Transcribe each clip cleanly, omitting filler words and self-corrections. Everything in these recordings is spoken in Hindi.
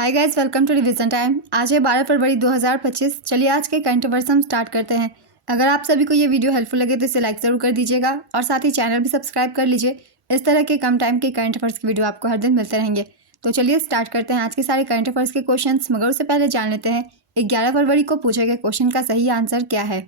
Hi guys, welcome to revision time. आज है 12 फरवरी 2025। चलिए आज के करंट अफेयर्स हम स्टार्ट करते हैं। अगर आप सभी को ये वीडियो हेल्पफुल लगे तो इसे लाइक ज़रूर कर दीजिएगा और साथ ही चैनल भी सब्सक्राइब कर लीजिए। इस तरह के कम टाइम के करंट अफेयर्स की वीडियो आपको हर दिन मिलते रहेंगे। तो चलिए स्टार्ट करते हैं आज के सारे करंट अफेयर्स के क्वेश्चन। मगर उससे पहले जान लेते हैं 11 फरवरी को पूछे गए क्वेश्चन का सही आंसर क्या है।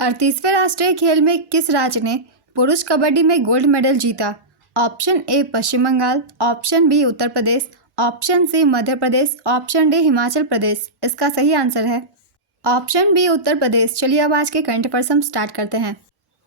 38वें राष्ट्रीय खेल में किस राज्य ने पुरुष कबड्डी में गोल्ड मेडल जीता? Option A Paschim Bangal, option B Uttar Pradesh, option C Madhya Pradesh, option D Himachal Pradesh. इसका सही आंसर है ऑप्शन बी उत्तर प्रदेश। चलिए अब आज के करंट अफेयर्स हम स्टार्ट करते हैं।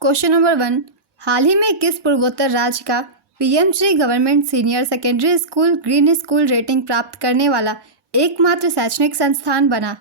क्वेश्चन नंबर 1, हाल ही में किस पूर्वोत्तर राज्य का PM Shri government senior secondary school green school rating प्राप्त करने वाला एकमात्र शैक्षणिक संस्थान बना?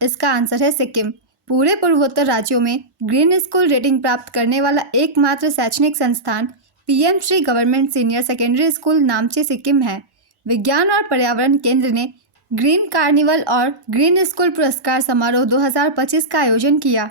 इसका आंसर है सिक्किम। पूरे पूर्वोत्तर राज्यों में ग्रीन स्कूल रेटिंग प्राप्त करने वाला एकमात्र शैक्षणिक संस्थान PM Shri government senior secondary school Namchi Sikkim है। विज्ञान और पर्यावरण केंद्र ने ग्रीन कार्निवल और ग्रीन स्कूल पुरस्कार समारोह 2025 का आयोजन किया।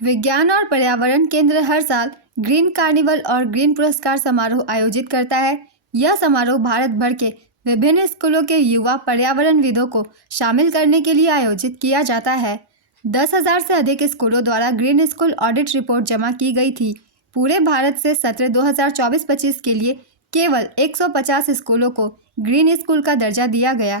विज्ञान और पर्यावरण केंद्र हर साल ग्रीन कार्निवल और ग्रीन पुरस्कार समारोह आयोजित करता है। यह समारोह भारत भर के विभिन्न स्कूलों के युवा पर्यावरणविदों को शामिल करने के लिए आयोजित किया जाता है। 10,000 से अधिक स्कूलों द्वारा ग्रीन स्कूल ऑडिट रिपोर्ट जमा की गई थी। पूरे भारत से सत्र 2024-25 के लिए केवल 150 स्कूलों को ग्रीन स्कूल का दर्जा दिया गया।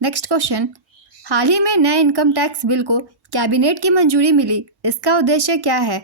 नेक्स्ट क्वेश्चन, हाल ही में नए इनकम टैक्स बिल को कैबिनेट की मंजूरी मिली। इसका उद्देश्य क्या है?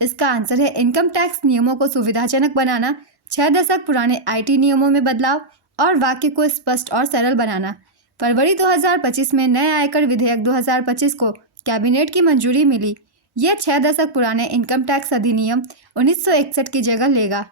इसका आंसर है इनकम टैक्स नियमों को सुविधाजनक बनाना, 6 दशक पुराने आईटी नियमों में बदलाव और वाक्य को स्पष्ट और सरल बनाना। फरवरी 2025 में नए आयकर विधेयक 2025 को कैबिनेट की मंजूरी मिली। यह 6 दशक पुराने इनकम टैक्स अधिनियम 1961 की जगह लेगा।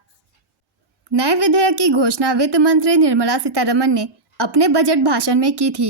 नए विधेयक की घोषणा वित्त मंत्री निर्मला सीतारमण ने अपने बजट भाषण में की थी।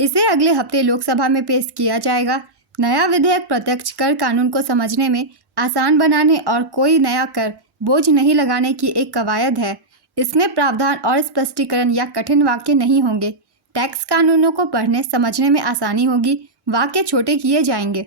इसे अगले हफ्ते लोकसभा में पेश किया जाएगा। नया विधेयक प्रत्यक्ष कर कानून को समझने में आसान बनाने और कोई नया कर बोझ नहीं लगाने की एक कवायद है। इसमें प्रावधान और स्पष्टीकरण या कठिन वाक्य नहीं होंगे। टैक्स कानूनों को पढ़ने समझने में आसानी होगी। वाक्य छोटे किए जाएंगे।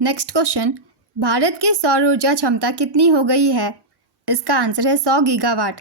नेक्स्ट क्वेश्चन, भारत की सौर ऊर्जा क्षमता कितनी हो गई है? इसका आंसर है 100 गीगावाट।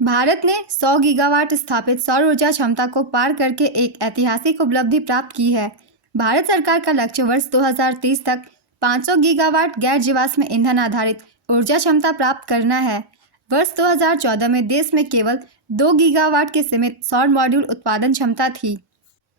भारत ने 100 गीगावाट स्थापित सौर ऊर्जा क्षमता को पार करके एक ऐतिहासिक उपलब्धि प्राप्त की है। भारत सरकार का लक्ष्य वर्ष 2030 तक 500 गीगावाट गैर जीवाश्म ईंधन आधारित ऊर्जा क्षमता प्राप्त करना है। वर्ष 2014 में देश में केवल 2 गीगावाट की सीमित सौर मॉड्यूल उत्पादन क्षमता थी।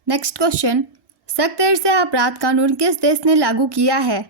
नेक्स्ट क्वेश्चन, सख्त से अपराध कानून किस देश ने लागू किया है?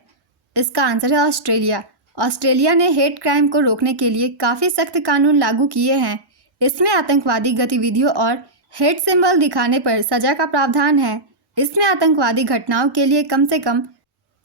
इसका आंसर है ऑस्ट्रेलिया। ऑस्ट्रेलिया ने हेट क्राइम को रोकने के लिए काफ़ी सख्त कानून लागू किए हैं। इसमें आतंकवादी गतिविधियों और हेट सिंबल दिखाने पर सज़ा का प्रावधान है। इसमें आतंकवादी घटनाओं के लिए कम से कम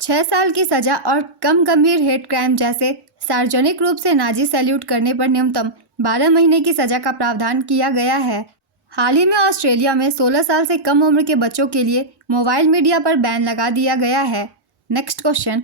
6 साल की सज़ा और कम गंभीर हेट क्राइम जैसे सार्वजनिक रूप से नाजी सैल्यूट करने पर न्यूनतम 12 महीने की सज़ा का प्रावधान किया गया है। हाल ही में ऑस्ट्रेलिया में 16 साल से कम उम्र के बच्चों के लिए मोबाइल मीडिया पर बैन लगा दिया गया है। नेक्स्ट क्वेश्चन,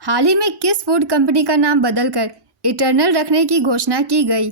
हाल ही में किस फूड कंपनी का नाम बदलकर इटर्नल रखने की घोषणा की गई?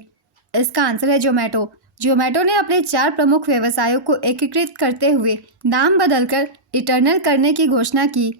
इसका आंसर है जोमेटो। जोमेटो ने अपने 4 प्रमुख व्यवसायों को एकीकृत करते हुए नाम बदलकर इटर्नल करने की घोषणा की।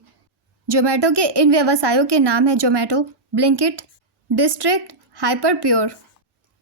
जोमेटो के इन व्यवसायों के नाम है Zomato, Blinkit, district, hyper pure.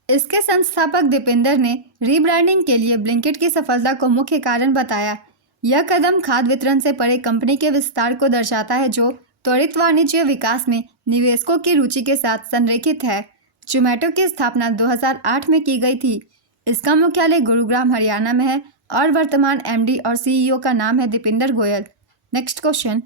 इसके संस्थापक दीपेंद्र ने रीब्रांडिंग के लिए ब्लिंकिट की सफलता को मुख्य कारण बताया। यह कदम खाद्य वितरण से परे कंपनी के विस्तार को दर्शाता है जो त्वरित वाणिज्य विकास में निवेशकों की रुचि के साथ संरेखित है। जोमेटो की स्थापना 2008 में की गई थी। इसका मुख्यालय गुरुग्राम हरियाणा में है और वर्तमान एमडी और सीईओ का नाम है दीपेंद्र गोयल। नेक्स्ट क्वेश्चन,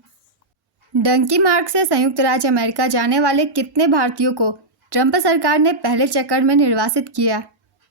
डंकी मार्ग से संयुक्त राज्य अमेरिका जाने वाले कितने भारतीयों को ट्रंप सरकार ने पहले चक्कर में निर्वासित किया?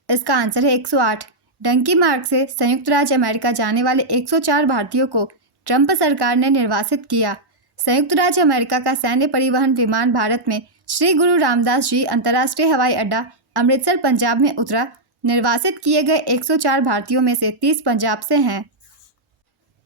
इसका आंसर है 108। डंकी मार्ग से संयुक्त राज्य अमेरिका जाने वाले 104 भारतीयों को ट्रंप सरकार ने निर्वासित किया। संयुक्त राज्य अमेरिका का सैन्य परिवहन विमान भारत में श्री गुरु रामदास जी अंतर्राष्ट्रीय हवाई अड्डा अमृतसर पंजाब में उतरा। निर्वासित किए गए 104 भारतीयों में से 30 पंजाब से हैं।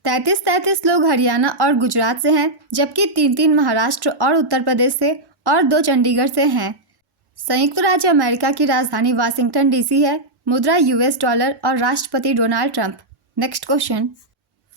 33 लोग हरियाणा और गुजरात से हैं, जबकि 3 महाराष्ट्र और उत्तर प्रदेश से और 2 चंडीगढ़ से हैं। संयुक्त राज्य अमेरिका की राजधानी वाशिंगटन डीसी है। मुद्रा यूएस डॉलर और राष्ट्रपति डोनाल्ड ट्रंप। नेक्स्ट क्वेश्चन,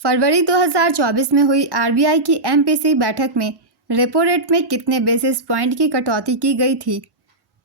फरवरी 2024 में हुई आरबीआई की एमपीसी बैठक में रेपो रेट में कितने बेसिस पॉइंट की कटौती की गई थी?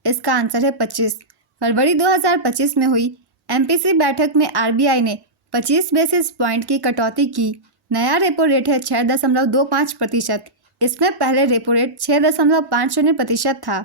इसका आंसर है 25। फरवरी 2025 में हुई एमपीसी बैठक में आरबीआई ने 25 बेसिस पॉइंट की कटौती की। नया रेपो रेट है 6.25%। इसमें पहले रेपो रेट 6.50% था।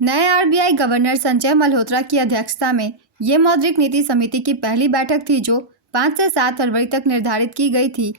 नए आरबीआई गवर्नर संजय मल्होत्रा की अध्यक्षता में ये मौद्रिक नीति समिति की पहली बैठक थी जो 5 से 7 फरवरी तक निर्धारित की गई थी।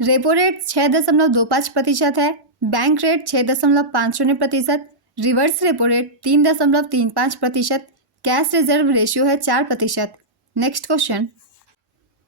रेपो रेट 6.25% है, bank rate 6.50%, reverse repo rate 3.35%, cash reserve ratio है 4%। नेक्स्ट क्वेश्चन,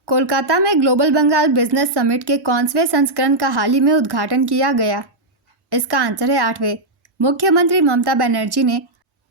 कोलकाता में ग्लोबल बंगाल बिजनेस समिट के कौनसवें संस्करण का हाल ही में उद्घाटन किया गया? इसका आंसर है 8वें। मुख्यमंत्री ममता बनर्जी ने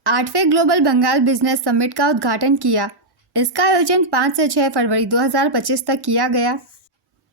8वें ग्लोबल बंगाल बिजनेस समिट का उद्घाटन किया। इसका आयोजन 5 से 6 फरवरी 2025 तक किया गया,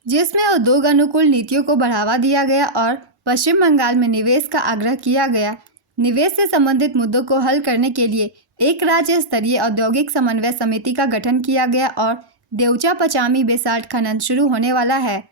जिसमें उद्योग अनुकूल नीतियों को बढ़ावा दिया गया और पश्चिम बंगाल में निवेश का आग्रह किया गया। निवेश से संबंधित मुद्दों को हल करने के लिए एक राज्य स्तरीय औद्योगिक समन्वय समिति का गठन किया गया और देवचा पचामी बेसाल्ट खनन शुरू होने वाला है।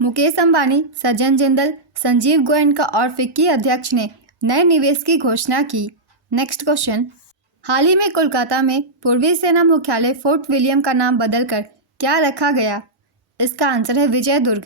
मुकेश अंबानी, सज्जन जिंदल, संजीव गोयनका और फिक्की अध्यक्ष ने नए निवेश की घोषणा की। नेक्स्ट क्वेश्चन, हाल ही में कोलकाता में पूर्वी सेना मुख्यालय फोर्ट विलियम का नाम बदलकर क्या रखा गया? इसका आंसर है विजय दुर्ग।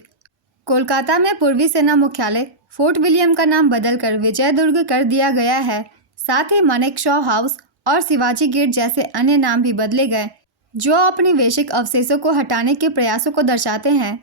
कोलकाता में पूर्वी सेना मुख्यालय फोर्ट विलियम का नाम बदलकर विजय दुर्ग कर दिया गया है। साथ ही मानेकशॉ हाउस और शिवाजी गेट जैसे अन्य नाम भी बदले गए जो औपनिवेशिक अवशेषों को हटाने के प्रयासों को दर्शाते हैं।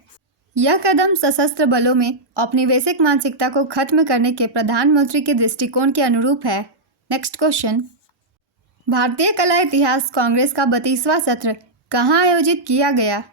यह कदम सशस्त्र बलों में औपनिवेशिक मानसिकता को खत्म करने के प्रधानमंत्री के दृष्टिकोण के अनुरूप है। नेक्स्ट क्वेश्चन, भारतीय कला इतिहास कांग्रेस का 32वां सत्र कहाँ आयोजित किया गया?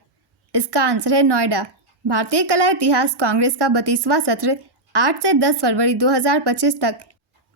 इसका आंसर है नोएडा। भारतीय कला इतिहास कांग्रेस का 32वां सत्र 8 से 10 फरवरी 2025 तक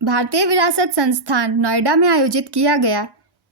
भारतीय विरासत संस्थान नोएडा में आयोजित किया गया।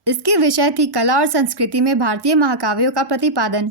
इसकी विषय थी कला और संस्कृति में भारतीय महाकाव्यों का प्रतिपादन।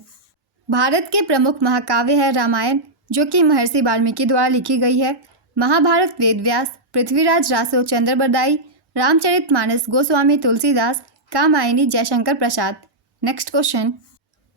भारत के प्रमुख महाकाव्य है रामायण, जो कि महर्षि वाल्मीकि द्वारा लिखी गई है। Mahabharat Vedvyas, Prithviraj Raso Chand Bardai, Ramcharitmanas Goswami Tulsidas, Kamayani Jaishankar Prasad. Next question,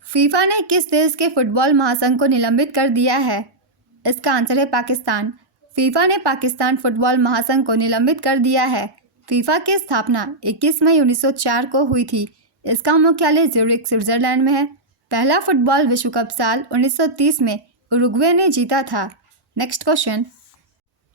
FIFA ने किस देश के फुटबॉल महासंघ को निलंबित कर दिया है? इसका आंसर है पाकिस्तान। फीफा ने पाकिस्तान फुटबॉल महासंघ को निलंबित कर दिया है। फीफा की स्थापना 21 मई 1904 को हुई थी। इसका मुख्यालय ज्यूरिख स्विट्जरलैंड में है। पहला फुटबॉल विश्व कप साल 1930 में उरुग्वे ने जीता था। नेक्स्ट क्वेश्चन,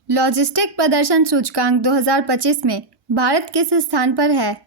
लॉजिस्टिक प्रदर्शन सूचकांक 2025 में भारत किस स्थान पर है?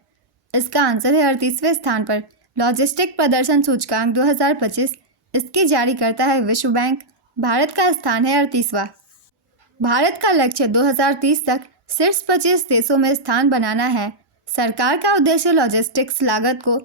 इसका आंसर है 38वें स्थान पर। लॉजिस्टिक प्रदर्शन सूचकांक 2025 इसकी जारी करता है विश्व बैंक। भारत का स्थान है 38वां। भारत का लक्ष्य 2030 तक शीर्ष 25 देशों में स्थान बनाना है। सरकार का उद्देश्य लॉजिस्टिक्स लागत को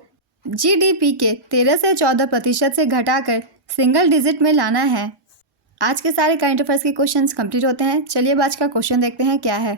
जीडीपी के 13 से 14% से घटाकर सिंगल डिजिट में लाना है। आज के सारे करंट अफेयर्स के क्वेश्चंस कंप्लीट होते हैं। चलिए अब आज का क्वेश्चन देखते हैं क्या है।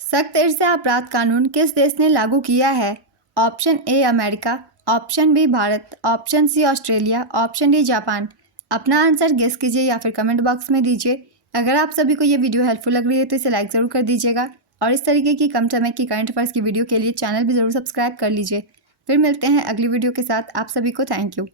सख्त ईर्ष्या अपराध कानून किस देश ने लागू किया है? Option A America, option B Bharat, option C Australia, option D Japan. अपना आंसर गेस कीजिए या फिर कमेंट बॉक्स में दीजिए। अगर आप सभी को ये वीडियो हेल्पफुल लग रही है तो इसे लाइक ज़रूर कर दीजिएगा और इस तरीके की कम समय की करंट अफेयर्स की वीडियो के लिए चैनल भी ज़रूर सब्सक्राइब कर लीजिए। फिर मिलते हैं अगली वीडियो के साथ। आप सभी को थैंक यू।